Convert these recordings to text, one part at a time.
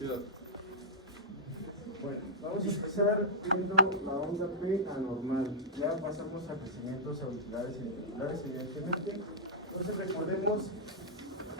Bueno, vamos a empezar viendo la onda P anormal. Ya pasamos a crecimientos auriculares y ventriculares, evidentemente. Entonces recordemos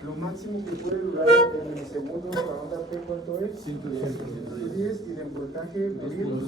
lo máximo que puede durar en milisegundos la onda P, ¿cuánto es? 110 y de voltaje medir 5.5.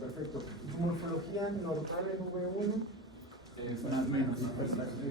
Perfecto. Morfología normal en V1.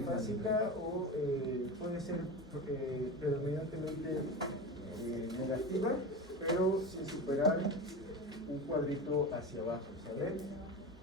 Básica o puede ser predominantemente negativa, pero sin superar un cuadrito hacia abajo, ¿sabes?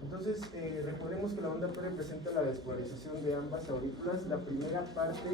Entonces, recordemos que la onda P representa la despolarización de ambas aurículas. La primera parte,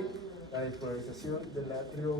la despolarización del atrio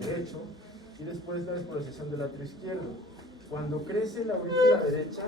derecho, y después la despolarización del atrio izquierdo. Cuando crece la aurícula derecha,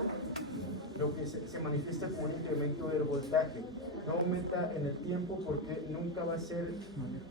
lo que se manifiesta como un incremento del voltaje. No aumenta en el tiempo porque nunca va a ser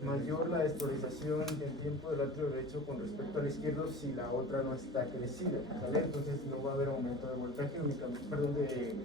mayor la despolarización en tiempo del atrio derecho con respecto al izquierdo si la otra no está crecida, ¿vale? Entonces no va a haber aumento de voltaje, únicamente, perdón, de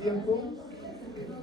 tiempo,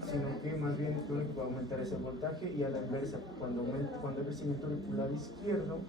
sino que más bien lo único que va a aumentar es el voltaje. Y a la inversa, cuando el crecimiento auricular izquierdo,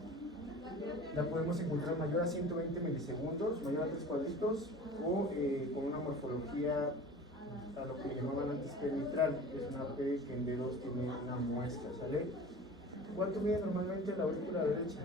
la podemos encontrar mayor a 120 milisegundos, mayor a 3 cuadritos, o con una morfología a lo que llamaban antes P mitral, que es una P que en B2 tiene una muesca, ¿sale? ¿Cuánto mide normalmente la aurícula derecha?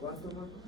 ¿Cuánto, Marco?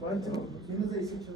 ¿Cuánto? Menos de 18.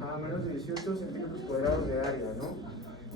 Ajá, menos de 18 centímetros cuadrados de área, ¿no?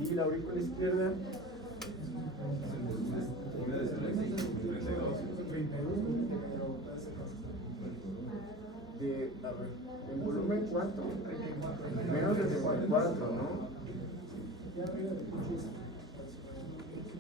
Y la aurícula izquierda, a ver, ¿en volumen cuánto? Menos de 34, ¿no?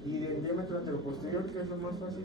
Y del diámetro anteroposterior, ¿qué es lo más fácil?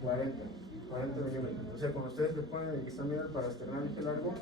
40 milímetros. O sea, cuando ustedes le ponen el que está midiendo el parasternal eje largo,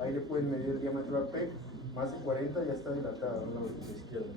ahí le pueden medir el diámetro a P, más de 40 ya está dilatada en la aurícula izquierda.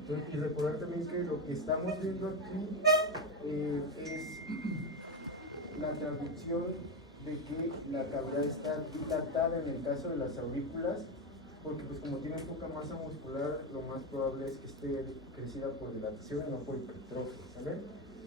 Entonces, y recordar también que lo que estamos viendo aquí es la traducción de que la cavidad está dilatada en el caso de las aurículas, porque pues como tiene poca masa muscular, lo más probable es que esté crecida por dilatación y no por hipertrofia, ¿vale?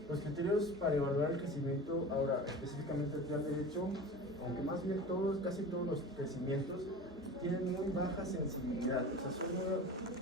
Los criterios para evaluar el crecimiento, ahora específicamente el atrial derecho, aunque más bien casi todos los crecimientos tienen muy baja sensibilidad, o sea, son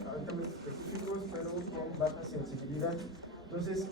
altamente específicos, pero con baja sensibilidad. Entonces,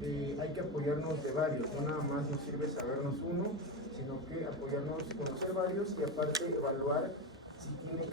hay que apoyarnos de varios, no nada más nos sirve sabernos uno, sino que apoyarnos, conocer varios y aparte evaluar si tiene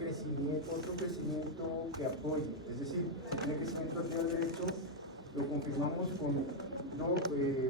otro crecimiento que apoye. Es decir, si tiene crecimiento atrial derecho, lo confirmamos con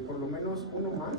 por lo menos uno más,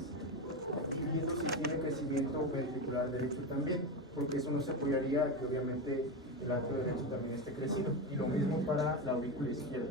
y viendo si tiene crecimiento ventricular derecho también, porque eso nos apoyaría que obviamente el atrio derecho también esté crecido, y lo mismo para la aurícula izquierda.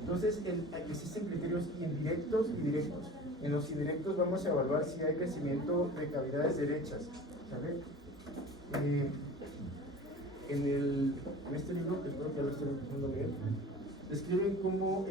Entonces, existen criterios indirectos y directos. En los indirectos vamos a evaluar si hay crecimiento de cavidades derechas, ¿sabe? En este libro, que espero que ya lo estén empezando bien, describen cómo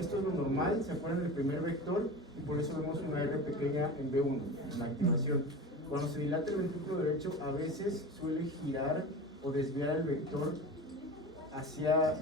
esto es lo normal, ¿se acuerdan del primer vector? Y por eso vemos una R pequeña en B1, en la activación. Cuando se dilata el ventrículo derecho, a veces suele girar o desviar el vector hacia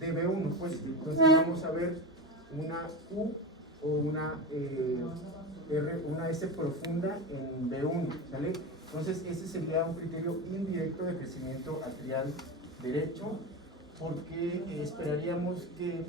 de B1, pues. Entonces vamos a ver una U o una S profunda en B1, ¿sale? Entonces ese sería un criterio indirecto de crecimiento atrial derecho, porque esperaríamos que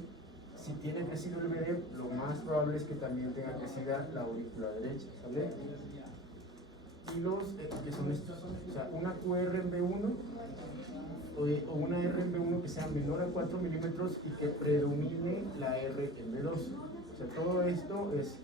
si tiene crecido el BD, lo más probable es que también tenga crecida la aurícula derecha, ¿sale? Y los que son estos, o sea, una QR en B1 o una R en B1 que sea menor a 4 milímetros y que predomine la R en B2. O sea, todo esto es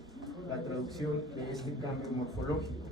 la traducción de este cambio morfológico.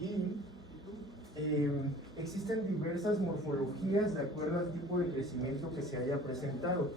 Y existen diversas morfologías de acuerdo al tipo de crecimiento que se haya presentado.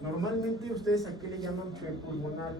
Normalmente, ¿ustedes a qué le llaman P pulmonar?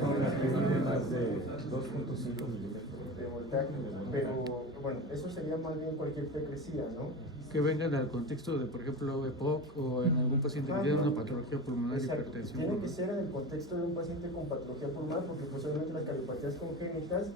Son las que miden más de 2.5 milímetros de voltaje, pero bueno, eso sería más bien cualquier P crecida, ¿no? Que vengan al contexto de, por ejemplo, EPOC o en algún paciente que tiene una patología pulmonar, hipertensión. Tiene que ser en el contexto de un paciente con patología pulmonar, porque posiblemente las cardiopatías congénitas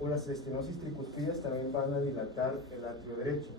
o las estenosis tricuspidas también van a dilatar el atrio derecho.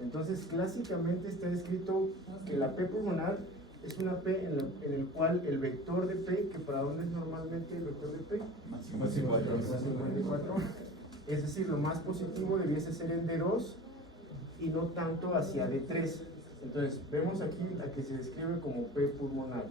Entonces, clásicamente está escrito que la P pulmonar es una P en el cual el vector de P, que para dónde es normalmente el vector de P, Más 54. más 54, es decir, lo más positivo debiese ser en D2 y no tanto hacia D3. Entonces, vemos aquí a que se describe como P pulmonar.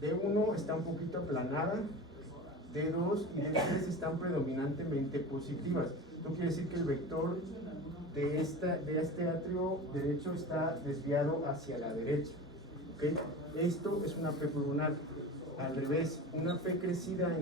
D1 está un poquito aplanada, D2 y D3 están predominantemente positivas. Esto quiere decir que el vector de este atrio derecho está desviado hacia la derecha. ¿Okay? Esto es una P pulmonar. Al revés, una P crecida,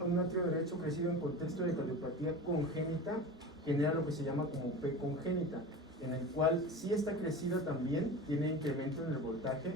un atrio derecho crecido en contexto de cardiopatía congénita genera lo que se llama como P congénita, en el cual sí está crecida también, tiene incremento en el voltaje,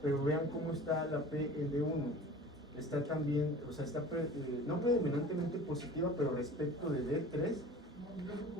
pero vean cómo está la P en D1. Está también, o sea, está no predominantemente positiva, pero respecto de D3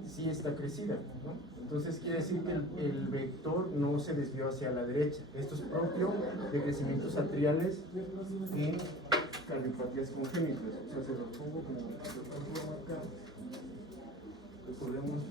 sí está crecida, ¿no? Entonces quiere decir que el vector no se desvió hacia la derecha. Esto es propio de crecimientos atriales en cardiopatías congénitas. O sea, se lo pongo como acá. Recordemos,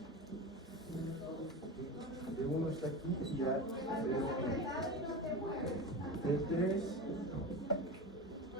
D1 está aquí y ya D3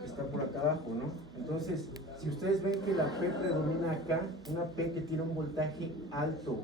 está por acá abajo, ¿no? Entonces, si ustedes ven que la P predomina acá, una P que tiene un voltaje alto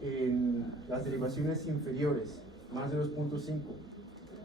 en las derivaciones inferiores, más de 2.5,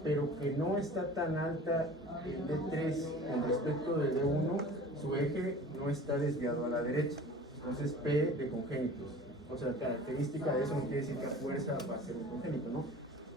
pero que no está tan alta en D3 con respecto de D1, su eje no está desviado a la derecha. Entonces, P de congénitos. O sea, característica de eso no quiere decir que a fuerza va a ser un congénito, ¿no?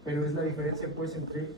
Pero es la diferencia, pues, entre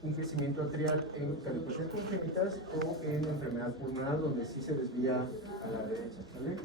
un crecimiento atrial en cardiopatías congénitas o en enfermedad pulmonar donde sí se desvía a la derecha, ¿vale?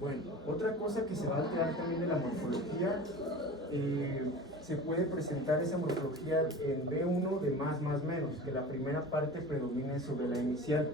Bueno, otra cosa que se va a alterar también de la morfología, se puede presentar esa morfología en B1 de más menos, que la primera parte predomine sobre la inicial.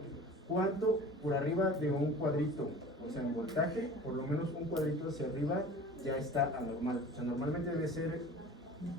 ¿Cuánto? Por arriba de un cuadrito, o sea, en voltaje, por lo menos un cuadrito hacia arriba ya está anormal. O sea, normalmente debe ser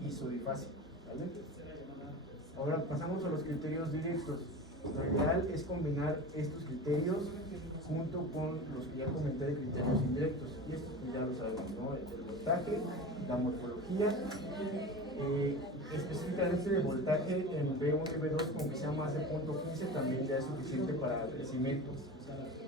isodifásico, ¿vale? Ahora pasamos a los criterios directos. Lo ideal es combinar estos criterios junto con los que ya comenté de criterios indirectos. Y estos pues ya lo sabemos, ¿no? El voltaje, la morfología, específicamente de voltaje en B1 y B2, con que sea más de 0.15, también ya es suficiente para el crecimiento.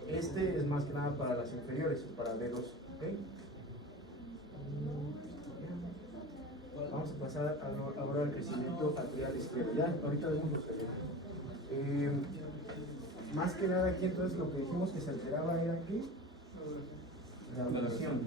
Este es más que nada para las inferiores, para B2, ¿ok? Vamos a pasar ahora al crecimiento atrial izquierdo. Ya, ahorita vemos los eventos. Más que nada aquí entonces lo que dijimos que se alteraba era aquí la duración.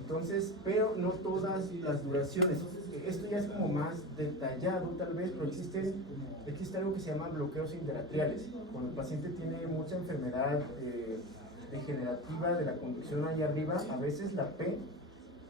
Entonces, pero no todas las duraciones. Esto ya es como más detallado tal vez, pero existe algo que se llama bloqueos interatriales. Cuando el paciente tiene mucha enfermedad degenerativa de la conducción allá arriba, a veces la P,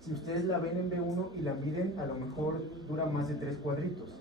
si ustedes la ven en B1 y la miden, a lo mejor dura más de 3 cuadritos.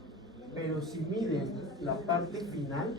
Pero si miden la parte final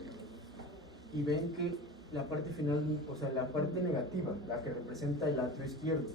y ven que la parte final, o sea, la parte negativa, la que representa el atrio izquierdo,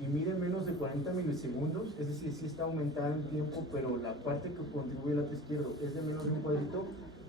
y miden menos de 40 milisegundos, es decir, sí está aumentada en tiempo, pero la parte que contribuye al atrio izquierdo es de menos de un cuadrito,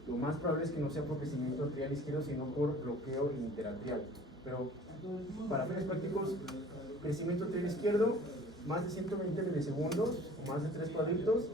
lo más probable es que no sea por crecimiento atrial izquierdo, sino por bloqueo interatrial. Pero para fines prácticos, crecimiento atrial izquierdo, más de 120 milisegundos, más de 3 cuadritos,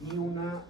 y una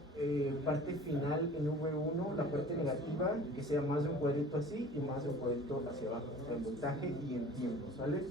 parte final en V1, la parte negativa, que sea más de un cuadrito así y más de un cuadrito hacia abajo, o sea, en voltaje y en tiempo, ¿sale?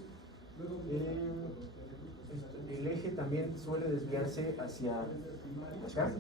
El eje también suele desviarse hacia acá,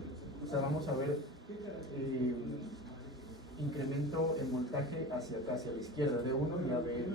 o sea, vamos a ver incremento en voltaje hacia acá, hacia la izquierda, de uno y a B.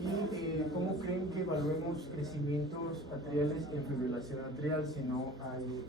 ¿Y cómo creen que evaluemos crecimientos atriales en fibrilación atrial si no hay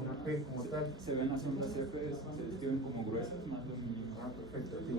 una P como tal? Se ven las ondas F, se describen como gruesas, más de 1 milímetro. Ah, perfecto, sí,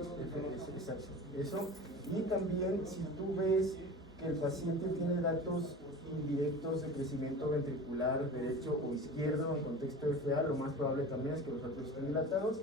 es exacto. Eso. Y también si tú ves que el paciente tiene datos indirectos de crecimiento ventricular derecho o izquierdo en contexto de FA, lo más probable también es que los atrios estén dilatados.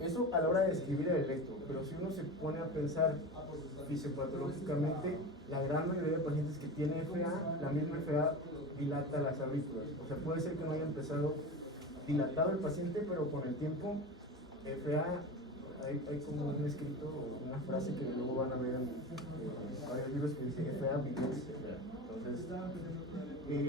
Eso a la hora de describir el electro, pero si uno se pone a pensar fisiopatológicamente, la gran mayoría de pacientes que tienen FA, la misma FA dilata las aurículas. O sea, puede ser que no haya empezado dilatado el paciente, pero con el tiempo, FA, hay como un escrito, una frase que luego van a ver en varios libros que dice FA Vives. Entonces,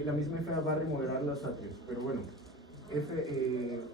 la misma FA va a remodelar los atrios, pero bueno,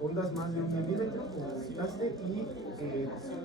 ondas más de 1 milímetro, como comentaste, y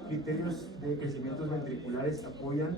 criterios de crecimientos ventriculares apoyan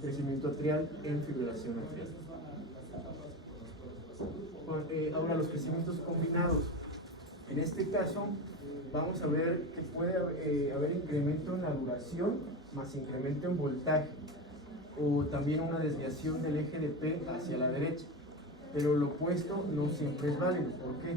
crecimiento atrial en fibrilación atrial. Ahora, los crecimientos combinados. En este caso, vamos a ver que puede haber incremento en la duración más incremento en voltaje, o también una desviación del eje de P hacia la derecha, pero lo opuesto no siempre es válido. ¿Por qué?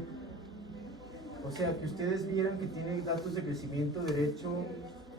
O sea, que ustedes vieran que tiene datos de crecimiento derecho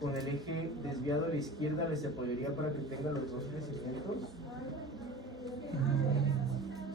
con el eje desviado a la izquierda, ¿les apoyaría para que tenga los dos crecimientos?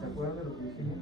¿Se acuerdan de lo que dijimos?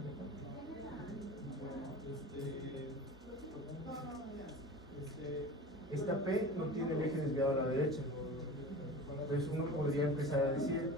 Esta P no tiene el eje desviado a la derecha. Entonces uno podría empezar a decir,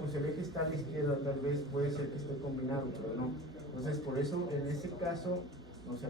pues el eje está a la izquierda, tal vez puede ser que esté combinado, pero no. Entonces por eso en ese caso no se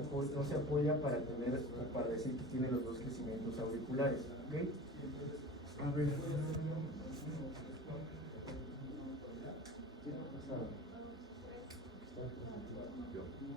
apoya para decir que tiene los dos crecimientos auriculares. ¿Okay? A ver.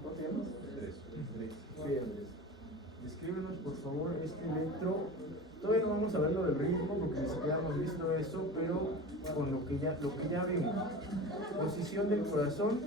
¿Cómo te llamas? Andrés. Descríbenos por favor este electro. Todavía no vamos a ver lo del ritmo porque ni siquiera hemos visto eso, pero con lo que ya vimos. Posición del corazón.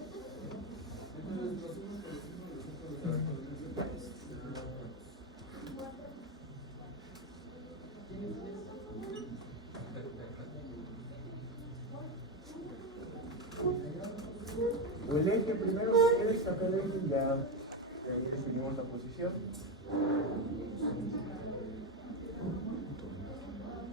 O el eje primero, si quieres sacar el eje, ya ahí definimos la posición.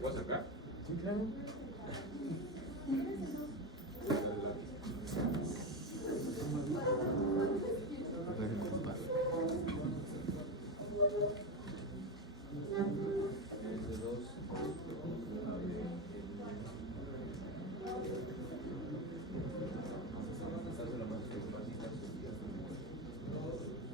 ¿Puedo sacar? Sí, claro.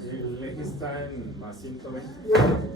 El eje está en más 120,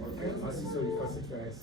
porque más isodifásica es.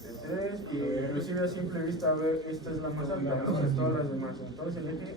Y inclusive a simple vista, a ver, esta es la más alta, ¿no? De todas las demás. Entonces el eje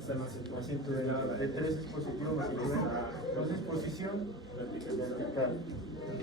Está más más 120, de 3 es positivo, más 120. Entonces posición vertical.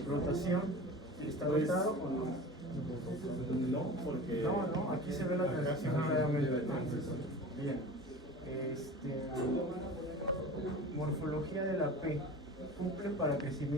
Rotación, ¿está rotado o no? No, porque. No, aquí se ve la transición claramente. Bien. Morfología de la P. ¿Cumple para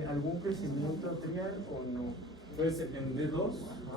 algún crecimiento atrial o no? Pues en D2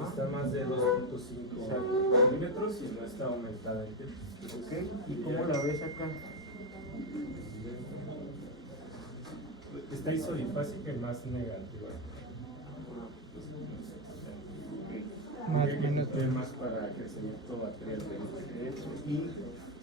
está más de 2.5 milímetros y no está aumentada en T. ¿Ok? ¿Y cómo la ves acá? Está isodifásica y más negativa. Más para crecimiento atrial. ¿Y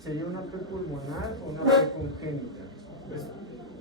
sería una P pulmonar o una P congénita? Pues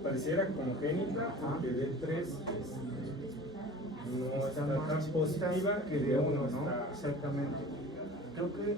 pareciera congénita, porque D3 no está tan positiva que de uno, ¿no? está. Exactamente. Creo que,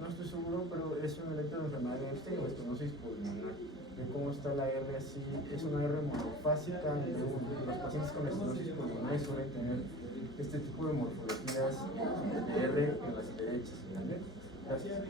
no estoy seguro, pero es un electroenfermedad de estéreo, estenosis pulmonar. Ven cómo está la R así, es una R monofásica de uno. Los pacientes con estenosis pulmonar suelen tener este tipo de morfologías de R en las derechas. ¿Vale? Gracias.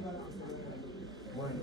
Bueno.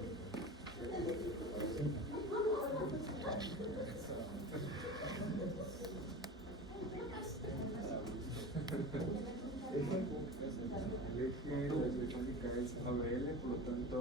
El eje de la telefónica es ABL, por lo tanto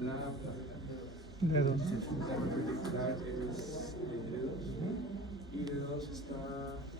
la perpendicular es D2 y D2 está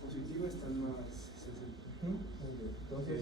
positiva, está en más 60. Entonces,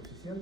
posición.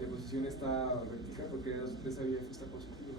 La posición está vertical porque de esa vía está positiva.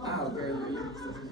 Ok, el eje está así.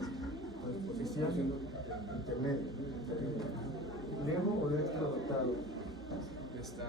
Posición intermedia. ¿Levo o dentro dotado? Está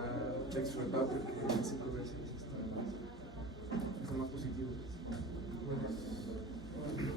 explotado porque en 5 veces está más positivo.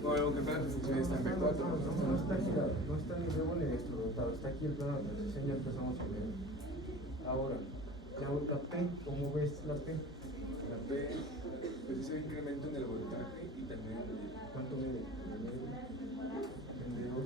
No, que para la transición está en No, B4. no está girado, no está ni levo ni extrarrotado, está aquí el plano de transición, ya empezamos a ver. Ahora, la P, ¿cómo ves la P? La P, pues es el incremento en el voltaje y también ¿Cuánto mide? En D2.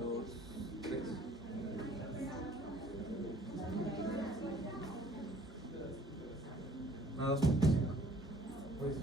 2, 3. Ah, 2.5. Pues,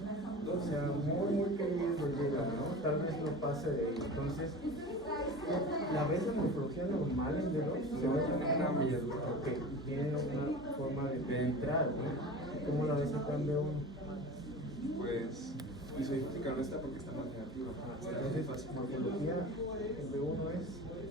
o sea, muy querido llega, ¿no? Tal vez no pase de ahí. Entonces, ¿la ves la morfología normal en D2? No, tiene una melladura. Ok, tiene una forma de entrar, ¿no? ¿Cómo la ves acá en B1? Pues isodística no está porque está más negativa. Está Entonces, fácil. morfología en B1 es,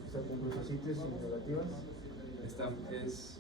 o sea, con crucecitas y negativas. Esta es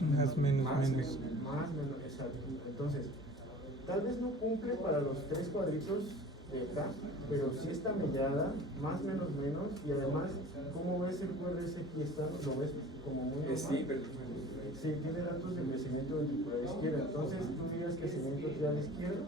Más menos más menos. Más menos, exacto. Entonces, tal vez no cumple para los 3 cuadritos de acá, pero sí está mellada, más menos menos, y además, ¿cómo ves el QRS aquí? ¿Lo ves como muy normal? Sí, pero Sí, tiene datos de crecimiento ventricular izquierda. Entonces, ¿tú dirías crecimiento atrial izquierdo?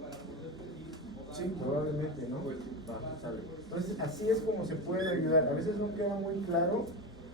sí, Probablemente, ¿no? Va, sale. Entonces, así es como se puede ayudar. A veces no queda muy claro,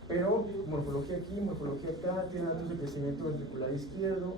pero morfología aquí, morfología acá, tiene datos de crecimiento ventricular izquierdo.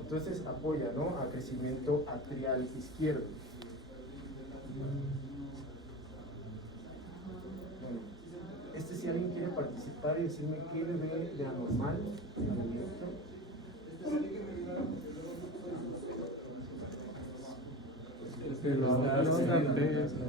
Entonces, apoya, ¿no? A crecimiento atrial izquierdo. Bueno, si alguien quiere participar y decirme qué le ve de anormal en el electro.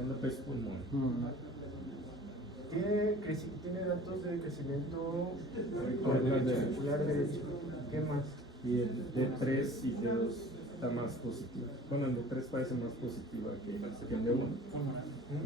López pulmón. Tiene datos de crecimiento auricular derecho. ¿Qué más? Y el D3 y D2 está más positivo. Bueno, el D3 parece más positiva que el D1.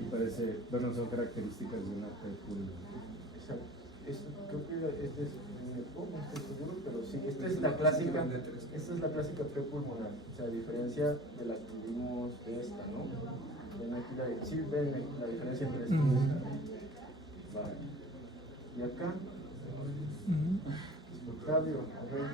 Y parece, bueno, son características de una P pulmonar. Exacto. Creo que este es un ECO, no estoy seguro, pero sí, esta es la clásica. Esta es la clásica P pulmonar. O sea, a diferencia de la que vimos de esta, ¿no? Ven aquí ven la diferencia entre esta y esta. Vale. Y acá, Octavio, a ver.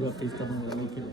La pista muy líquida.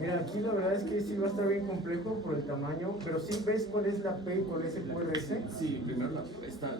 Mira, aquí la verdad es que sí va a estar bien complejo por el tamaño, pero sí ves cuál es la P y cuál es el QRS. Sí, primero la P está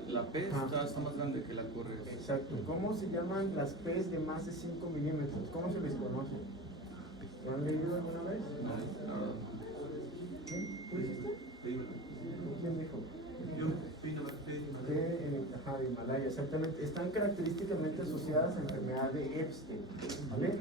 más grande que la QRS. Exacto. ¿Cómo se llaman las P's de más de 5 milímetros? ¿Cómo se les conoce? ¿Lo han leído alguna vez? ¿Sí? ¿Tú dijiste? ¿Quién dijo? De Himalaya, exactamente. Están característicamente asociadas a enfermedad de Epstein, ¿vale?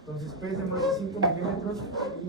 Entonces, P's de más de 5 milímetros y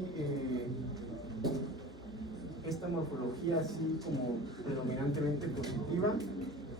esta morfología así como predominantemente positiva,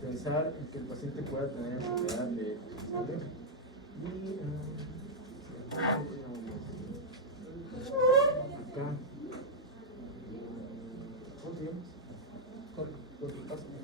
pensar en que el paciente pueda tener enfermedad de Epstein, ¿vale? Y acá. ¿Cómo te llamas? Jorge, pásame.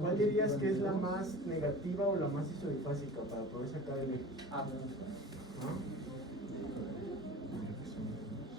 ¿Cuál dirías que es la más negativa o la más isodifásica para poder sacar el eje? ¿Ah?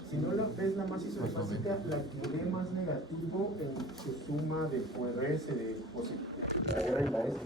Si no ves la más isodifásica, la que ve más negativo en su suma de QRS, de la R y la S.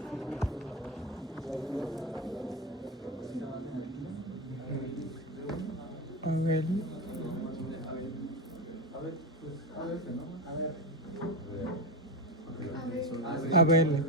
ABL.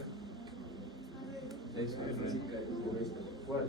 ¿Cuál?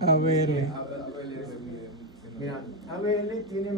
ABL. Mira, ABL tiene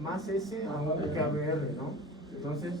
más S aún que ABR, ¿no? Entonces,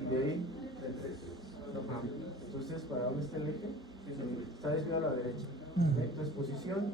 y de ahí, ajá. Entonces, ¿para dónde está el eje? Está desviado a la derecha. Entonces, posición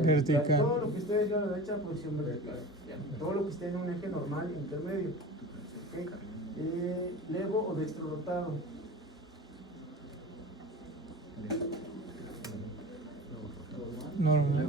vertical. Todo lo que esté desviado a la derecha, posición vertical. Todo lo que esté en un eje normal intermedio. ¿Okay? Levo o dextro rotado. Normal.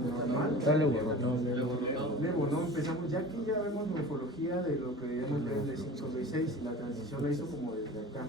Levo, ¿no? Empezamos, ya aquí ya vemos morfología de lo que debemos ver de 5 y 6 y la transición la hizo como desde acá.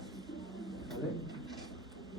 ¿Vale?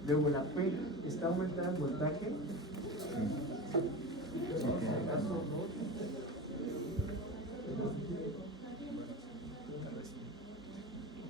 Luego la P está aumentando el voltaje.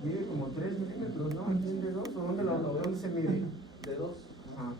Mide como 3 milímetros, ¿no? ¿Aquí de 2? ¿O dónde se mide? De 2. Ajá.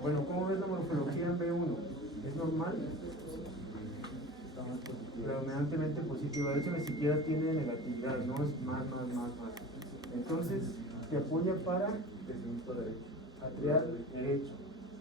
Bueno, ¿cómo ves la morfología en B1? ¿Es normal? Predominantemente positiva, de hecho ni siquiera tiene negatividad, no es más. Entonces, te apoya para atrial derecho.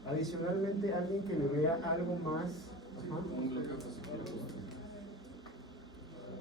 Adicionalmente, alguien que le vea algo más. Ajá. Un bloqueo positivo.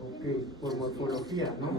Ok, por morfología, ¿no?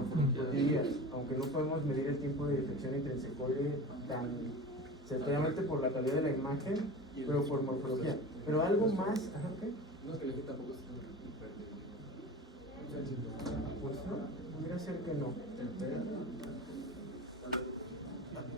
Dirías, aunque no podemos medir el tiempo de difracción intrinsecoide tan certeramente por la calidad de la imagen, pero por morfología. Pero algo más, ajá, ¿qué? No es que el eje tampoco es Pues no, pudiera ser que no.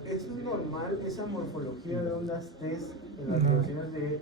¿Es normal esa morfología de ondas test en las relaciones de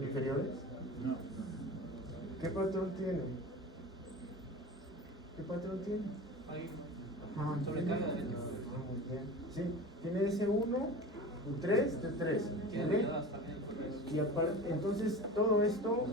inferiores? No. ¿Qué patrón tiene? ¿Qué patrón tiene? Ajá, Sobrecarga de muy bien. Sí, tiene S1, U3, T3. ¿Vale? Y aparte, entonces todo esto,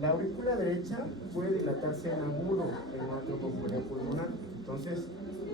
la aurícula derecha puede dilatarse en agudo en una tromboembolia pulmonar. Entonces,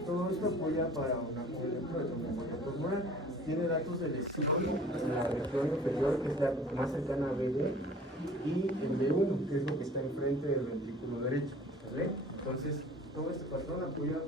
todo esto apoya para una tromboembolia pulmonar. Tiene datos de lesión en la región inferior, que es la más cercana a BD, y en B1, que es lo que está enfrente del ventrículo derecho. ¿Vale? Entonces, todo este patrón apoya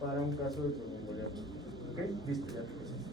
para un caso de tromboembolia pulmonar. ¿Ok? Listo, ya te presento.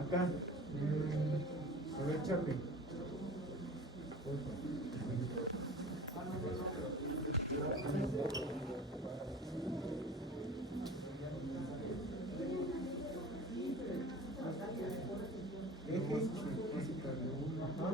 Acá. A ver, Chapi. Eje. Ajá.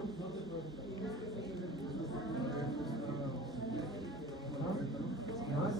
Más.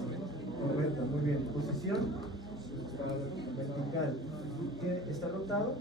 90, muy bien. Posición vertical. ¿Está rotado?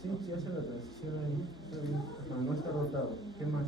Sí, hace la transición ahí. Está bien. No está rotado. ¿Qué más?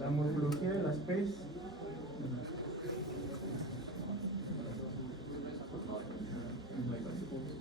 La morfología de las P's.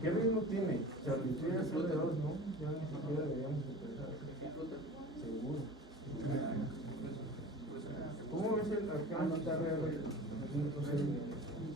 ¿Qué ritmo tiene? Charlie, tú ya sabes de 2, ¿no? Ya ni siquiera deberíamos empezar. Seguro. ¿Cómo ves el acá?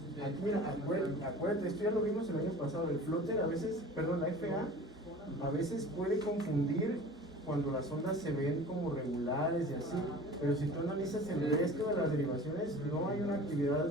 Está aquí, mira, acuérdate, esto ya lo vimos el año pasado, el floater a veces, perdón, la FA a veces puede confundir cuando las ondas se ven como regulares y así, pero si tú analizas el resto de las derivaciones, no hay una actividad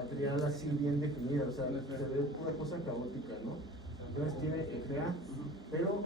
atrial así bien definida, o sea, se ve pura cosa caótica, ¿no? Entonces tiene FA, pero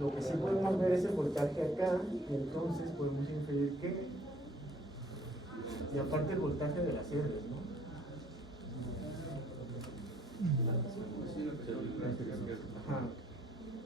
lo que sí podemos ver es el voltaje acá, y entonces podemos inferir que, y aparte el voltaje de las R, ¿no? Ajá.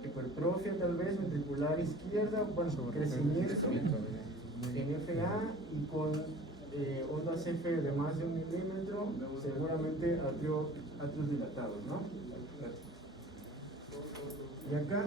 Hipertrofia tal vez, ventricular izquierda, bueno, crecimiento en FA y con ondas F de más de 1 milímetro, seguramente atrios dilatados, ¿no? Y acá,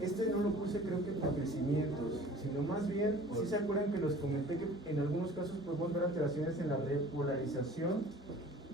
este no lo puse creo que por crecimientos, sino más bien, si se acuerdan que los comenté que en algunos casos podemos ver alteraciones en la repolarización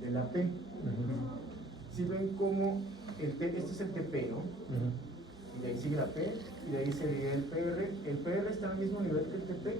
de la P. Si ven como este es el TP, ¿no? Y de ahí sigue la P, y de ahí sería el PR. ¿El PR está al mismo nivel que el TP?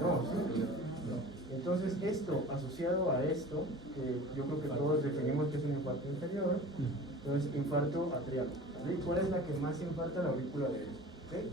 No, sí. Entonces esto, asociado a esto, que yo creo que todos definimos que es un infarto inferior, entonces infarto atrial. ¿Sí? ¿Cuál es la que más infarta? La aurícula derecha. ¿Okay?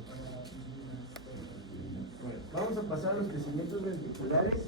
Bueno, vamos a pasar a los crecimientos ventriculares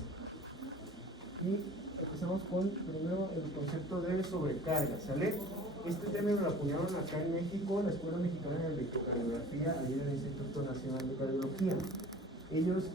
y empezamos con primero el concepto de sobrecarga, ¿sale? Este tema me lo acuñaron acá en México, la Escuela Mexicana de Electrocardiografía, ahí en el Instituto Nacional de Cardiología. Ellos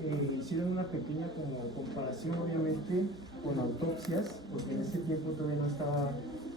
hicieron una pequeña como comparación, obviamente, con autopsias, porque en ese tiempo todavía no estaba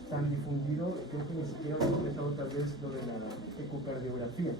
tan difundido, creo que ni siquiera había empezado tal vez lo de la ecocardiografía.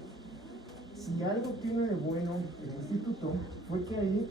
Si algo tiene de bueno el instituto, fue que ahí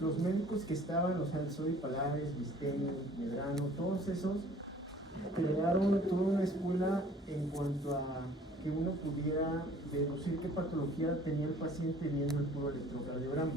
los médicos que estaban, o sea, el Sodi Palares, Visteni, Medrano, todos esos, crearon toda una escuela en cuanto a que uno pudiera deducir qué patología tenía el paciente viendo el puro electrocardiograma.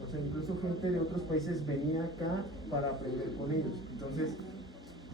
O sea, incluso gente de otros países venía acá para aprender con ellos. Entonces,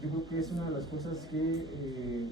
yo creo que es una de las cosas que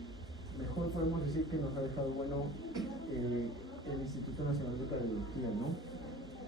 mejor podemos decir que nos ha dejado bueno el Instituto Nacional de Cardiología, ¿no?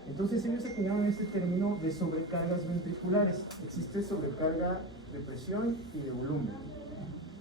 Entonces ellos acuñaron este término de sobrecargas ventriculares. Existe sobrecarga de presión y de volumen.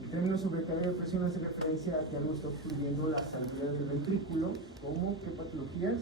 El término sobrecarga de presión hace referencia a que algo está obstruyendo las salidas del ventrículo, como qué patologías,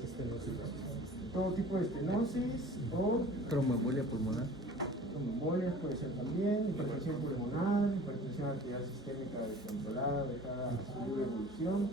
todo tipo de estenosis o Tromboembolia pulmonar. trombolias puede ser también, hipertensión pulmonar, hipertensión arterial sistémica descontrolada, dejada a su libre evolución,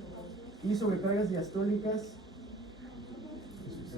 y sobrecargas diastólicas,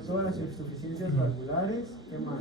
todas las insuficiencias valvulares. ¿Qué más?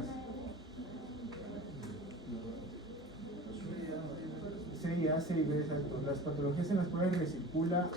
CIA, CIB, exacto. Las patologías en las cuales recircula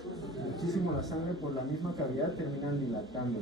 muchísimo la sangre por la misma cavidad terminan dilatando.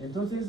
Entonces,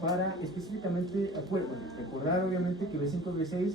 para específicamente, recordar obviamente que B5 y B6,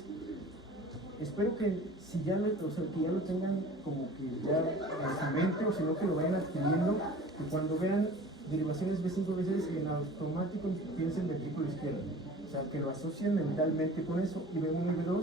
espero que si ya que ya lo tengan como que ya en su mente, o si no que lo vayan adquiriendo, que cuando vean derivaciones B5 y B6 en automático piensen ventrículo izquierdo, o sea, que lo asocien mentalmente con eso, y B1 y B2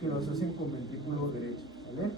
que lo asocien con ventrículo derecho, ¿vale?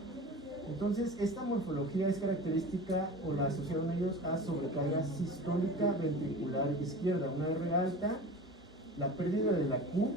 Entonces, esta morfología es característica, o la asociaron ellos, a sobrecarga sistólica ventricular izquierda, una R alta, la pérdida de la Q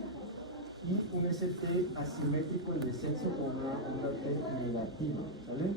y un ST asimétrico en descenso con una T negativa, ¿vale?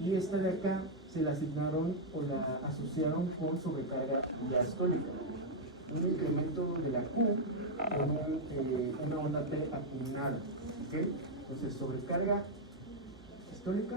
Y esta de acá se la asignaron o la asociaron con sobrecarga diastólica, un incremento de la Q con una onda T acumulada, ¿ok? Entonces, sobrecarga sistólica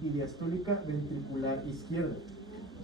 y diastólica ventricular izquierda.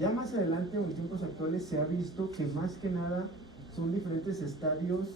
Ya más adelante, o en tiempos actuales, se ha visto que más que nada son diferentes estadios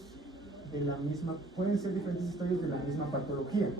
de la misma, pueden ser diferentes estadios de la misma patología.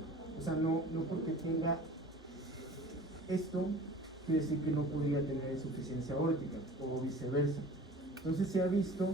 O sea, no porque tenga esto, quiere decir que no podría tener insuficiencia aórtica, o viceversa. Entonces se ha visto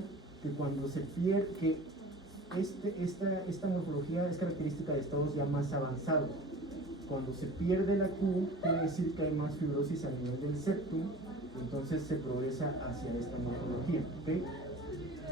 que cuando se pierde, que esta morfología es característica de estados ya más avanzados. Cuando se pierde la Q, quiere decir que hay más fibrosis a nivel del septum, entonces se progresa hacia esta morfología, ¿ok?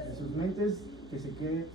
En sus mentes, que se quede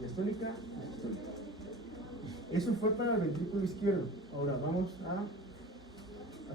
diastólica y sistólica. Eso fue para el ventrículo izquierdo. Ahora vamos a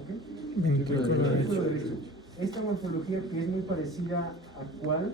¿qué? Ventrículo Ventrículo derecho. derecho. Esta morfología que es muy parecida a cuál,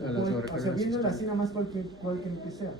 A la sobrecarga o sea, viendo la sistólica. cena más cualquier que sea.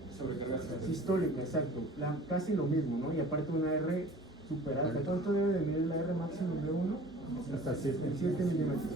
Sistólica, exacto. Casi lo mismo, ¿no? Y aparte una R super alta. ¿Cuánto debe de medir la R máximo de 1? Hasta 7. 7 milímetros.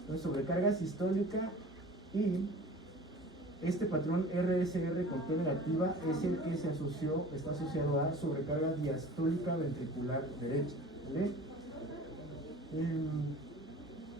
Entonces, sobrecarga sistólica, y este patrón RSR con T negativa es el que está asociado a sobrecarga diastólica ventricular derecha, ¿vale?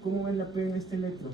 ¿Cómo ven la P en este electro?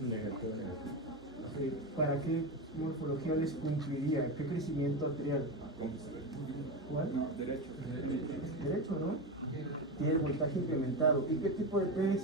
Negativo. ¿Para qué morfología les cumpliría? ¿Qué crecimiento atrial? ¿Cuál? Derecho. Derecho, ¿no? Tiene el voltaje incrementado. ¿Y qué tipo de P es?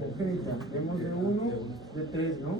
Congénita. Vemos de 1, de 3, ¿no?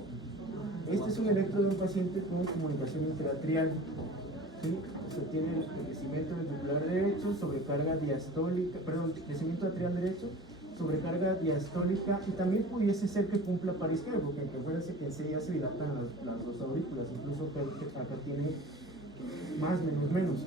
Este es un electro de un paciente con comunicación interatrial, ¿sí? Se tiene el crecimiento ventricular derecho, sobrecarga diastólica, crecimiento atrial derecho, sobrecarga diastólica, y también pudiese ser que cumpla para izquierdo, porque acuérdense que en C ya se dilatan las dos aurículas, incluso acá tiene más, menos.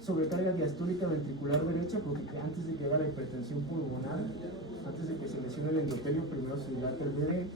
Sobrecarga diastólica ventricular derecha, porque antes de que haga la hipertensión pulmonar, antes de que se lesione el endotelio, primero se dilata el BD.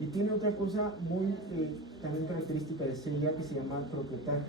Y tiene otra cosa muy también característica de CIA que se llama croquetaje.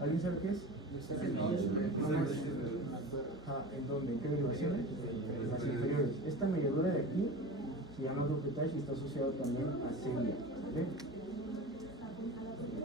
¿Alguien sabe qué es? ¿En dónde? ¿En qué derivaciones? En las inferiores. Esta mediadura de aquí se llama croquetaje y está asociado también a CIA, ¿vale?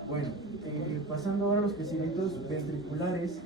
Bueno, pasando ahora a los crecimientos ventriculares,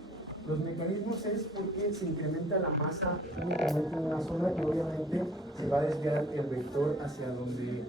los mecanismos es porque se incrementa la masa únicamente en una zona, que obviamente se va a desviar el vector hacia donde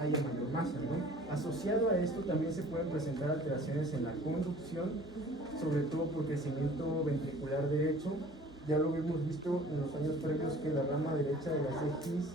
haya mayor masa, ¿no? Asociado a esto también se pueden presentar alteraciones en la conducción, sobre todo por crecimiento ventricular derecho. Ya lo hemos visto en los años previos que la rama derecha de las X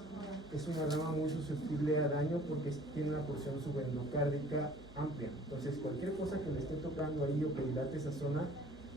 es una rama muy susceptible a daño porque tiene una porción subendocárdica amplia. Entonces, cualquier cosa que le esté tocando ahí o que dilate esa zona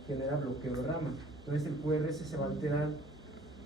genera bloqueo de rama. Entonces, el QRS se va a alterar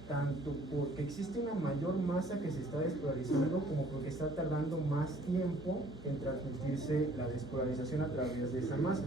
tanto porque existe una mayor masa que se está despolarizando como porque está tardando más tiempo en transmitirse la despolarización a través de esa masa.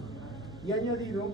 Y añadido,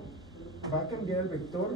va a cambiar el vector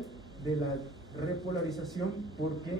de la repolarización porque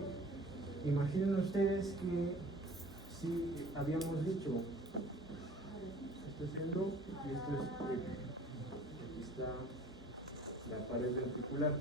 imaginen ustedes que si habíamos dicho esto es endo y esto es aquí está la pared ventricular.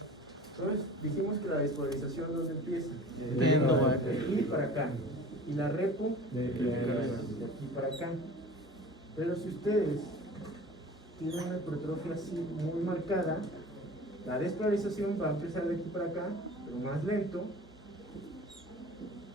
Entonces dijimos que la despolarización ¿dónde empieza? De endo va De aquí para acá y la repo de aquí para acá. Pero si ustedes tienen una hipertrofia así muy marcada, la despolarización va a empezar de aquí para acá, pero más lento,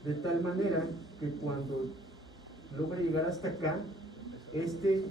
de tal manera que cuando logra llegar hasta acá,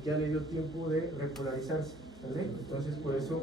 ya le dio tiempo de repolarizarse, ¿vale? Entonces por eso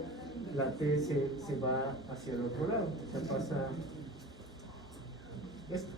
la T se va hacia el otro lado, o sea, pasa esto.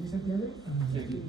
¿Sí se entiende? Sí.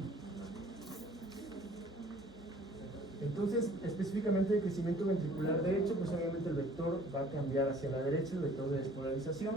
Entonces, específicamente el crecimiento ventricular derecho, pues obviamente el vector va a cambiar hacia la derecha, el vector de despolarización.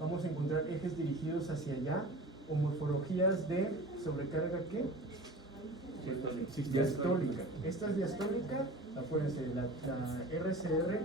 Vamos a encontrar ejes dirigidos hacia allá o morfologías de sobrecarga ¿qué? Diastólica. Esta es diastólica, acuérdense, la RCR,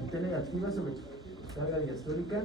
en T negativa sobrecarga diastólica,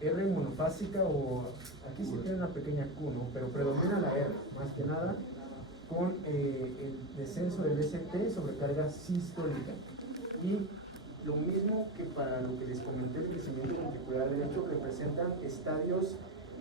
R monofásica o aquí sí tiene una pequeña Q, ¿no? Pero predomina la R, más que nada, con el descenso del ST sobrecarga sistólica. Y lo mismo que para lo que les comenté, el crecimiento ventricular derecho representan estadios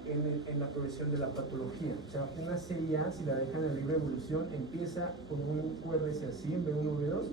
en la progresión de la patología. O sea, una CIA, si la dejan en libre evolución, empieza con un QRS así en B1, B2,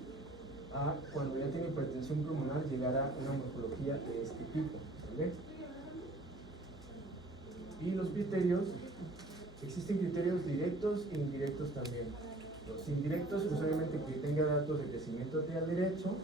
a cuando ya tiene hipertensión pulmonar llegar a una morfología de este tipo, ¿vale? Y los criterios, existen criterios directos e indirectos también. Los indirectos, pues obviamente que tenga datos de crecimiento arterial derecho,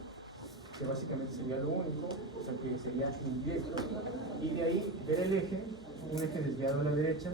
que básicamente sería lo único, o sea que sería indirecto, y de ahí ver el eje, un eje desviado a la derecha,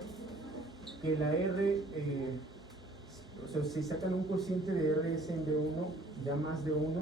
que la R, o sea, si sacan un cociente de RS en D1, ya más de 1,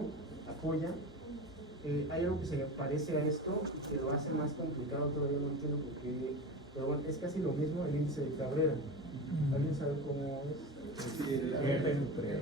apoya. Hay algo que se parece a esto, que lo hace más complicado, todavía no entiendo por qué, pero bueno, es casi lo mismo el índice de Cabrera. ¿Alguien sabe cómo es? R entre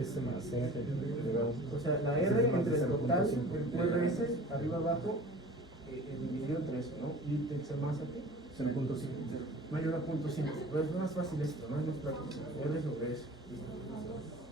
S más R. O sea, la R entre el total del QRS, arriba abajo, dividido entre eso, ¿no? Y el más aquí. 0.5. Mayor a 0.5. Pero es más fácil esto, ¿no? Es más práctico. R sobre eso.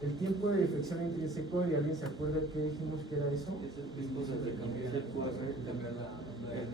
El tiempo de deflexión intrínseco, ¿y alguien se acuerda que dijimos que era eso? Es el mismo de cambiar el QR, cambiar la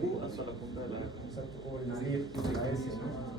Q hasta la punta de la R. Exacto, o el nadir, la S, ¿no?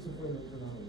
Eso fue el otro lado.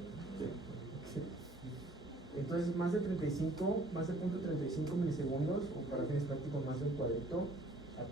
Entonces, más de 0.35 milisegundos, o para fines prácticos más de un cuadrito,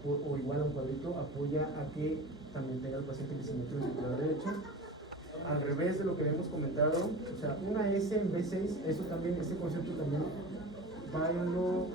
o igual a un cuadrito, apoya a que también tenga el paciente crecimiento ventricular derecho. Al revés de lo que habíamos comentado, o sea, una S en B6, eso también, este concepto también, váyanlo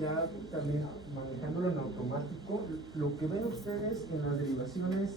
ya también manejándolo en automático. Lo que ven ustedes en las derivaciones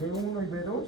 B1 y B2,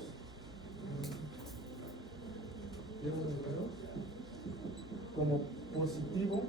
como positivo,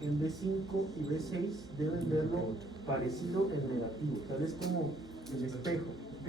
en B5 y B6 deben verlo parecido en negativo, tal vez como el espejo, ¿ok?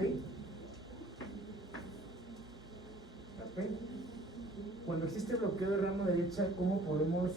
Cuando existe bloqueo de rama derecha, ¿cómo podemos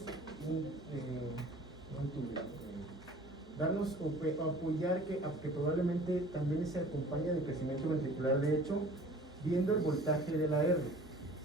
darnos o apoyar que probablemente también se acompaña de crecimiento ventricular derecho, viendo el voltaje de la R?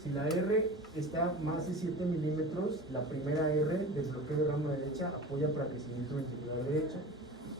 Si la R está más de 7 milímetros, la primera R del bloqueo de rama derecha apoya para crecimiento ventricular derecho.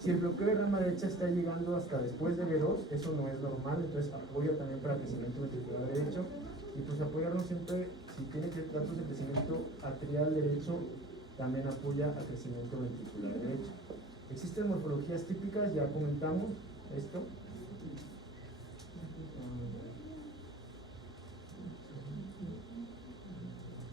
Si el bloqueo de rama derecha está llegando hasta después de B2, eso no es normal, entonces apoya también para crecimiento ventricular derecho. Y pues apoyarnos siempre, si tiene datos de crecimiento arterial derecho, también apoya a crecimiento ventricular derecho. Existen morfologías típicas, ya comentamos esto.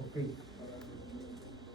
Ok.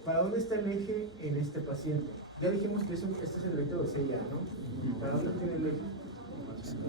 ¿Para dónde está el eje en este paciente? Ya dijimos que este es el vector de CIA, ¿no? ¿Para dónde tiene el eje?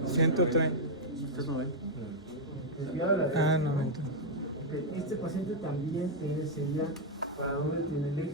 103. ¿Usted no ve? desviado a la derecha. Ah, 90. Ok, este paciente también tiene sería para dónde tiene el eje.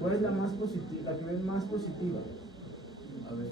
¿Cuál es la más positiva? La que es más positiva.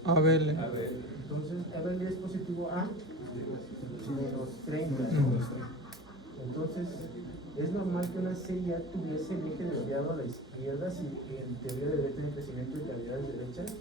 ABL. Entonces, ABL es positivo a menos 30. Entonces, es normal que una serie tuviese el eje desviado a la izquierda si en teoría debería tener crecimiento y cavidades derechas.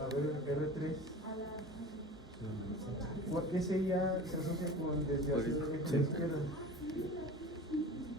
A ver, R3. ¿Qué sería se asocia con desviación del eje a la izquierda?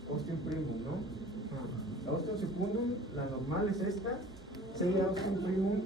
Ostium primum, ¿no? La ostium secundum, la normal es esta. Sería ostium primum.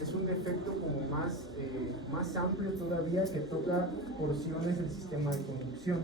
Es un defecto como más amplio todavía que toca porciones del sistema de conducción.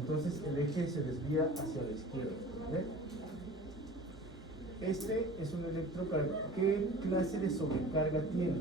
Entonces el eje se desvía hacia la izquierda. ¿Vale? Este es un electrocardiograma. ¿Qué clase de sobrecarga tiene?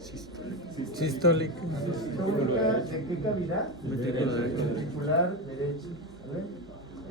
Sistólica. Sistólica. ¿De qué cavidad? Ventricular derecha. ¿Vale?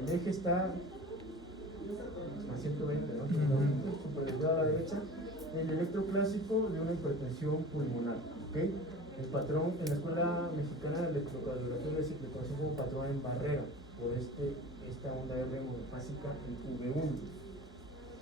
El eje está a 120, ¿no? Super desviado a la derecha. El electroclásico de una hipertensión pulmonar, ¿ok? El patrón en la Escuela Mexicana de Electrocardiografía le conocen como patrón en barrera por esta onda R monofásica en V1.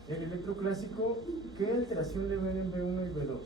El electroclásico, ¿qué alteración le ven en V1 y V2?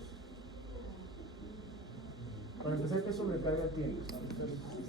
Para empezar, ¿qué sobrecarga tiene?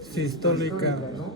Sistólica. ¿No?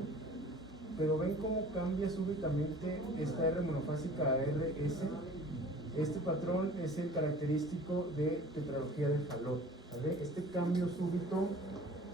Pero ven cómo cambia súbitamente esta R monofásica a RS. Este patrón es el característico de tetralogía de Fallot, ¿vale? Este cambio súbito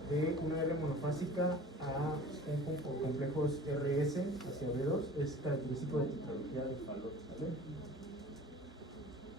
de una R monofásica a un complejos RS hacia V2 es característico de tetralogía de Fallot, ¿vale?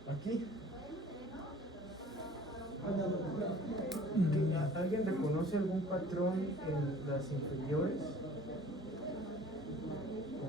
Aquí. ¿Alguien reconoce algún patrón en las inferiores?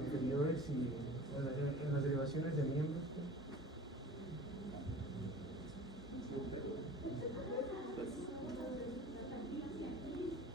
Inferiores y en las derivaciones de miembros.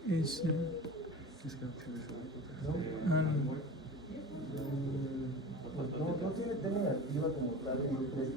Es, ¿No? ah, no. No tiene T negativa como tal en el 3.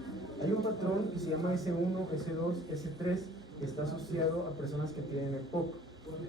Hay un patrón que se llama S1, S2, S3 que está asociado a personas que tienen EPOC,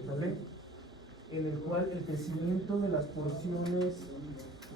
¿vale? En el cual el crecimiento de las porciones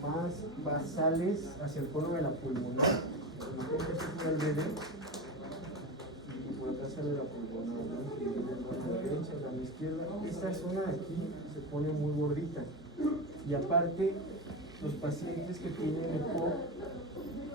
más basales hacia el cono de la pulmonar, esto es el DD, y por acá sale la pulmonar, ¿no? La derecha, la izquierda. Esta zona de aquí se pone muy gordita. Y aparte, los pacientes que tienen EPOC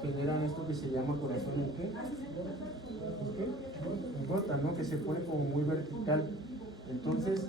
generan esto que se llama corazón en qué? ¿En qué? En gota, ¿no? Que se pone como muy vertical. Entonces,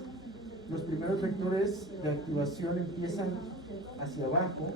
los primeros vectores de activación empiezan hacia abajo.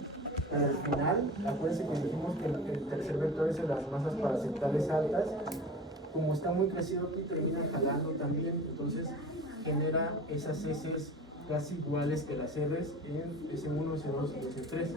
Al final, acuérdense que dijimos que el tercer vector es de las masas paracetales altas. Como está muy crecido aquí, termina jalando también. Entonces, genera esas heces casi iguales que las R's en S1, S2 y S3. ¿Sí?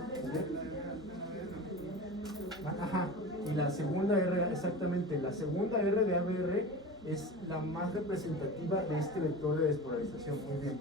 Ajá, y la segunda R, exactamente, la segunda R de ABR es la más representativa de este vector de despolarización. Muy bien.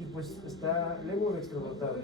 Y pues está levo dextrorotado.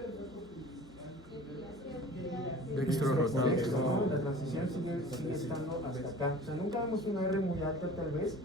Dextrorotado. ¿No? La transición sigue estando hasta acá. O sea, nunca vemos una R muy alta tal vez,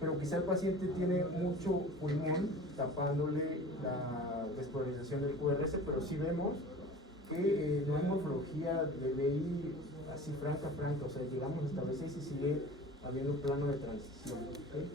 pero quizá el paciente tiene mucho pulmón tapándole la despolarización del QRS, pero sí vemos que no hay morfología de BI así franca, o sea, llegamos hasta B6 y sigue habiendo plano de transición. ¿Okay?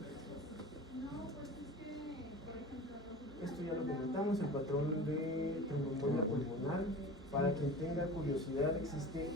Esto ya lo comentamos, el patrón de trombombolia pulmonar. Para quien tenga curiosidad, existe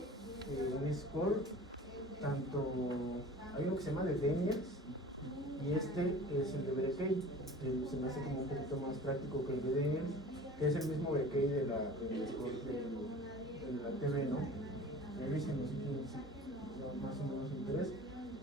un score, tanto hay uno que se llama de Deniers y este es el de Brekey, que se me hace como un poquito más práctico que el de Deniers, que es el mismo Brekey del score de la TV, ¿no? Revisen si tienen más o menos interés.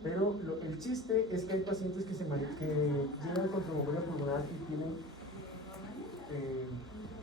Pero el chiste es que hay pacientes que llegan con tromboembolia pulmonar y tienen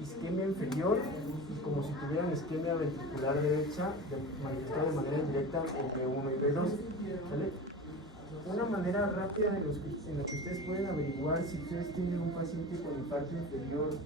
isquemia inferior y como si tuvieran isquemia ventricular derecha manifestada de manera indirecta en B1 y B2. ¿Vale? Una manera rápida en la que ustedes pueden averiguar si ustedes tienen un paciente con infarto inferior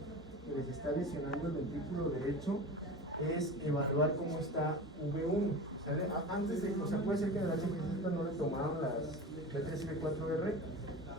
que les está lesionando el ventrículo derecho es evaluar cómo está V1. ¿Sale? Antes de, o sea, puede ser que en el HPC no le tomaron las B3 y B4R,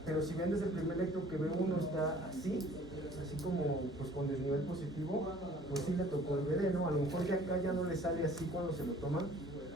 pero si ven desde el primer electro que B1 está así como pues con desnivel positivo, pues sí le tocó el BD, ¿no? A lo mejor ya acá ya no le sale así cuando se lo toman,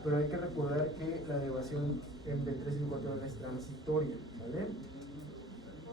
pero hay que recordar que la elevación en B3 y B4R es transitoria, ¿vale?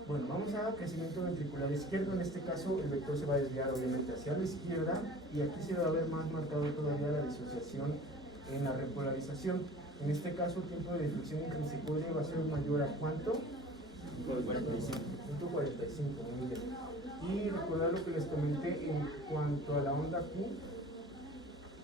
Bueno, vamos a crecimiento ventricular izquierdo. En este caso el vector se va a desviar obviamente hacia la izquierda, y aquí se va a ver más marcado todavía la disociación en la repolarización. En este caso el tiempo de deflexión intrínseco va a ser mayor a ¿cuánto? 45. 145, muy bien. Y recordar lo que les comenté en cuanto a la onda Q,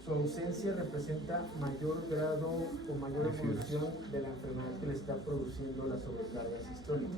su ausencia representa mayor grado o mayor evolución de la enfermedad que le está produciendo la sobrecarga sistólica.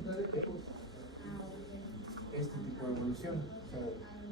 Este tipo de evolución, o sea,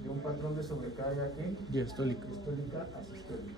de un patrón de sobrecarga que Diastólica. sistólica a sistólica.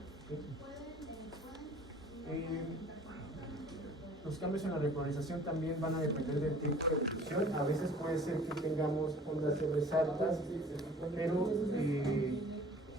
Los cambios en la repolarización también van a depender del tiempo de evolución. A veces puede ser que tengamos ondas Rs altas, pero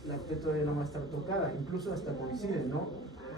la T todavía no va a estar tocada, incluso hasta coincide, ¿no?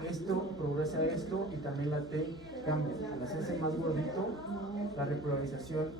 Esto progresa a esto y también la T cambia. Al hacerse más gordito, la repolarización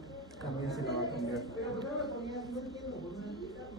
también se la va a cambiar.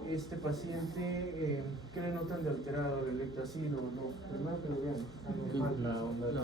Este paciente, ¿qué le notan de alterado el electroacilo? No, primero que lo vean, anormal. La onda La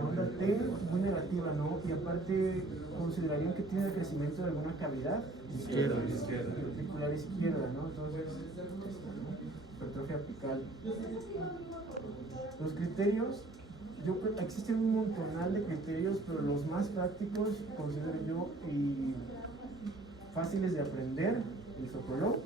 onda T muy negativa, ¿no? Y aparte, ¿considerarían que tiene crecimiento de alguna cavidad? Izquierda. Ventricular izquierda, ¿no? Entonces, hipertrofia apical. Los criterios, yo creo que existen un montonal de criterios, pero los más prácticos, considero yo, y fáciles de aprender, el Sokolov,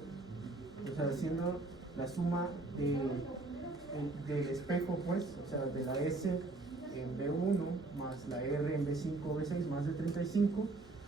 o sea, haciendo la suma del espejo, pues, o sea, de la S en B1 más la R en B5 o B6 más de 35,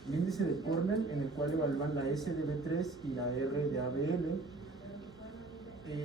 el índice de Cornell, en el cual evalúan la S de B3 y la R de ABL.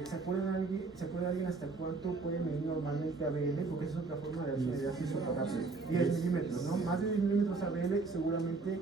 ¿Se acuerda alguien hasta cuánto puede medir normalmente ABL? Porque esa es otra forma de hacer fisioterapia. 10 milímetros, ¿no? Más de 10 milímetros ABL seguramente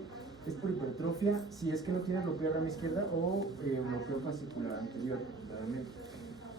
es por hipertrofia, si es que no tiene bloqueo rama izquierda o bloqueo fascicular anterior, claramente.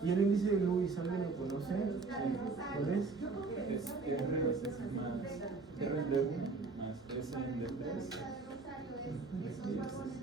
¿Y el índice de Lewis, alguien lo conoce? ¿Cuál es? Es R veces más R en D1 más S en D3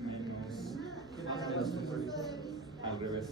menos al revés.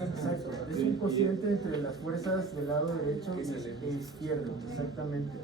Exacto, es un cociente entre las fuerzas del lado derecho e izquierdo, exactamente.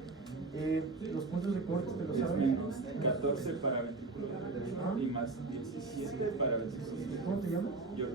Los puntos de corte, ¿te lo Es saben? menos 14 para ventrículo derecho y más 17 para ventrículo izquierdo. ¿Cómo te llamas? Yo.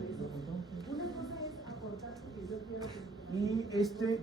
Y este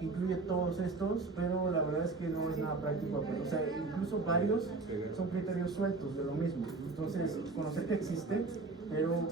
incluye todos estos, pero la verdad es que no es nada práctico. O sea, incluso varios son criterios sueltos de lo mismo. Entonces, conocer que existe, pero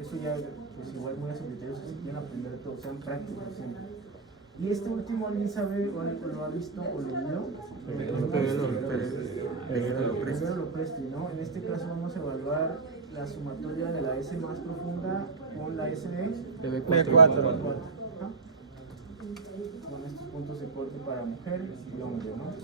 eso ya, pues igual muy a sus criterios que se quieren aprender todos, sean prácticos siempre. Y este último, ¿alguien sabe o lo ha visto o lo vio? Pero Presti, ¿no? En este caso vamos a evaluar la sumatoria de la S más profunda con la S de B4. Con estos puntos de corte para mujer y hombre, ¿no?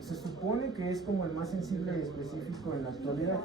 Se supone que es como el más sensible y específico en la actualidad.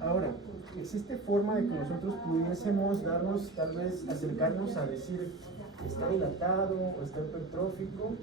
Ahora, ¿existe forma de que nosotros pudiésemos darnos, tal vez acercarnos a decir, está dilatado o está hipertrófico?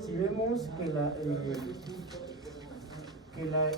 Si vemos que la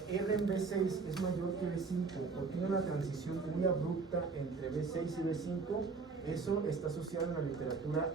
R en B6 es mayor que B5 o tiene una transición muy abrupta entre B6 y B5, eso está asociado en la literatura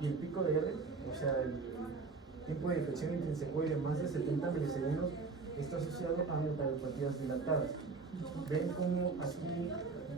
y el pico de R, o sea, el tiempo de inflexión intrínsecoide más de 70 milisegundos, está asociado a miocardiopatías dilatadas. Ven cómo aquí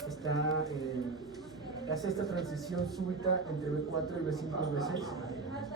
está, hace esta transición súbita entre B4 y B5 y B6.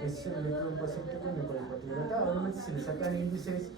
Ese es el electro de un paciente con miocardiopatía dilatada. Obviamente se le sacan índices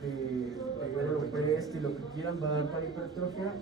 de Presti, lo que quieran, va a dar para hipertrofia,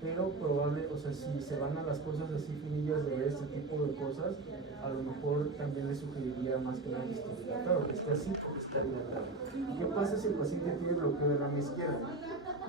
pero probable, o sea, si se van a las cosas así finillas de ver este tipo de cosas, a lo mejor también le sugeriría más que nada que esté dilatado, que está así porque está dilatado. ¿Y qué pasa si el paciente tiene bloqueo de rama izquierda?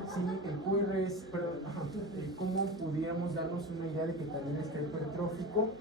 Si el QR es, ¿cómo pudiéramos darnos una idea de que también está hipertrófico?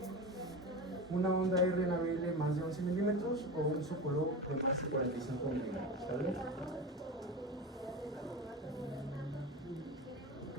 Una onda R en ABL más de 11 milímetros o un Sokolov de más de 45 milímetros, ¿está bien? Ok.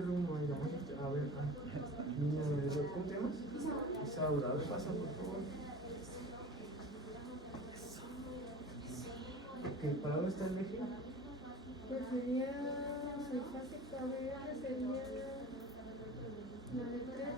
hacerle uno ahí, vamos a ver, niña, ¿cómo te llamas? Isaura, a ver, pasa por favor. Ok, ¿para dónde está el eje? Pues sería muy fácil saber, sería la de 3,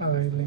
A verle.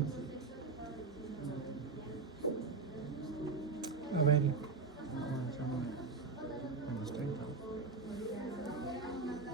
A verle.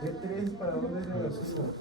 De 3, ¿para dónde es negativo?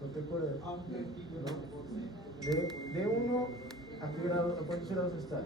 ¿No te acuerdas? ¿No? De 1, ¿a qué grado, a cuántos grados está? a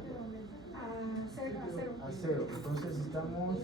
0, a 0. A 0. Entonces estamos.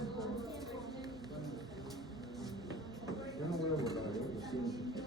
Yo no voy a borrar, lo siento.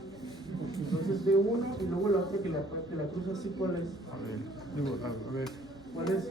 Entonces de 1 y luego la otra que la cruza así, ¿cuál es? A ver. ¿Cuál es?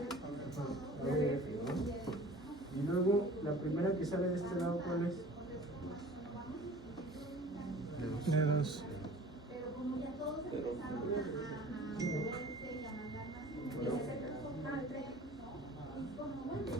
A ver, ¿no? Y luego la primera que sale de este lado, ¿cuál es? De 2.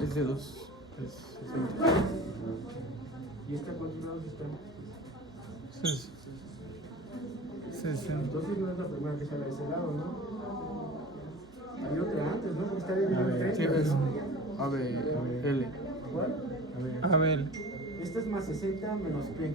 Es de 2. Es 60. ¿Y esta cuántos grados está? 60. Entonces no es la primera que sale de ese lado, ¿no? Hay otra antes, ¿no? Porque está dividida en 30, Sí, es ¿no? A, B, L. ¿Cuál? A ver. Esta es más 60 menos P.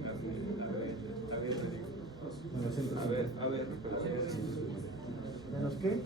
¿Menos qué?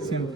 100.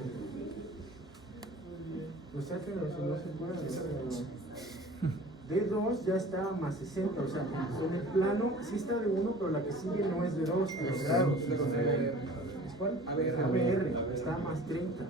Pues ya que no se puede. D2 ya está más 60, o sea, en el plano sí está de 1, pero la que sigue no es de 2, los grados. ¿Es cuál? ABR, está más 30.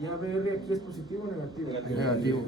¿Y ABR aquí es positivo o negativo? Negativo.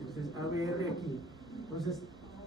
Entonces ABR aquí. Entonces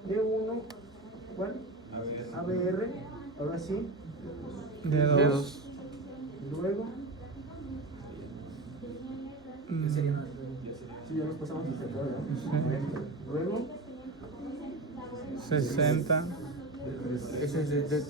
D1, ¿cuál? ABR, ahora sí. De 2. Y luego, sí, ya nos pasamos hasta acá, ¿no? Luego, 60. Ese es de 3.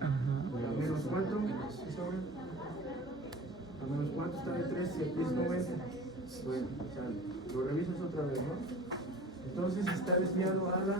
Ajá. ¿a menos cuánto? ¿Sí saben? ¿A menos cuánto está de 3 y aquí es 90? Bueno, o sea, lo revisas otra vez, ¿no? Entonces está desviado a la...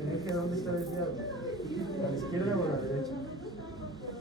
¿El eje dónde está desviado? ¿A la izquierda o a la derecha?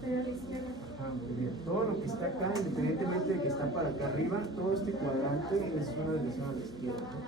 Pero a la izquierda. Ah, muy bien. Todo lo que está acá, independientemente de que está para acá arriba, todo este cuadrante es una desviación a la izquierda, ¿no?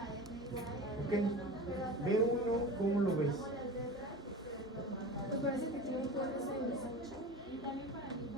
Ok. B1, ¿cómo lo ves? Me parece que tiene cuadros en el 8.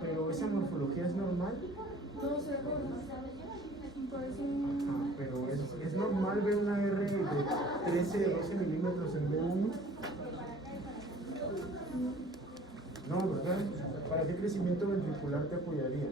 Pero esa morfología es normal. No sé, parece Ah, pero es normal ver una R de 13, 12 milímetros en B1. No, ¿verdad? ¿Para qué crecimiento ventricular te apoyaría?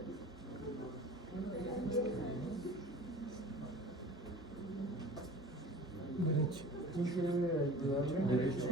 Derecho. ¿Quién quiere ayudarme?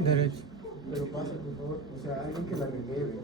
Derecho. Pero pasa, por favor. O sea, alguien que la releve.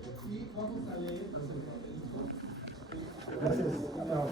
Gracias. Chao.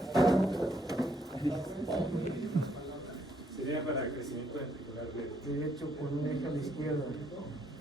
Sería para crecimiento ventricular de Derecho con un eje a la izquierda.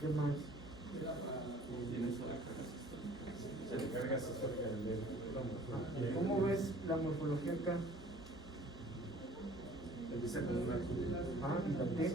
¿Qué más? se le carga sistólica del hombro. ¿Cómo ves la morfología acá? Empieza con una Ah, y la T.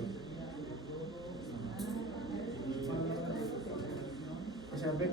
O sea, ve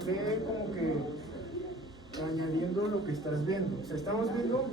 como que añadiendo lo que estás viendo. O sea, estamos viendo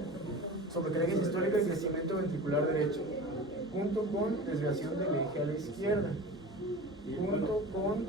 sobrecarga sistólica y crecimiento ventricular derecho, junto con desviación del eje a la izquierda, junto con...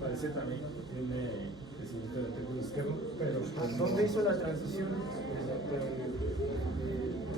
parece también que tiene crecimiento ventrículo izquierdo, pero ¿Dónde hizo la transición?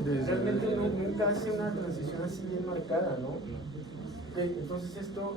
Realmente nunca hace una transición así bien marcada, ¿no? Ok, entonces esto,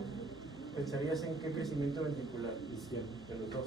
pensarías en qué crecimiento ventricular. izquierdo, de los dos.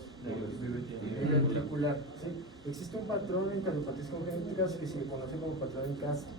El ventricular, ¿sí? Existe un patrón en cardiopatías congénitas que se conoce como patrón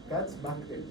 Katz-Bachtel,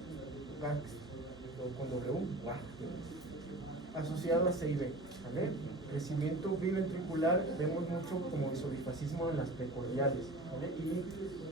o con W, Bachtel. asociado a C y B, ¿vale? Crecimiento biventricular, vemos mucho como isodifascismo en las precordiales, ¿vale? Y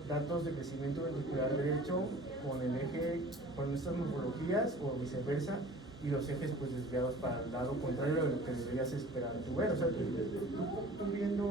datos de crecimiento ventricular derecho con el eje, con estas morfologías o viceversa, y los ejes pues desviados para el lado contrario de lo que deberías esperar tú ver. O sea, tú viendo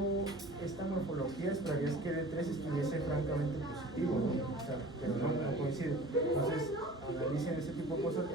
esta morfología esperarías que D3 estuviese francamente positivo, ¿no? O sea, pero no coincide. Entonces, analicen ese tipo de cosas,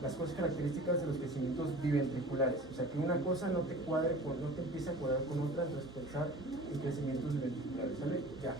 las cosas características de los crecimientos biventriculares. O sea, que una cosa no te cuadre, no te empiece a cuadrar con otra, entonces pensar en crecimientos biventriculares, ¿sale? Ya.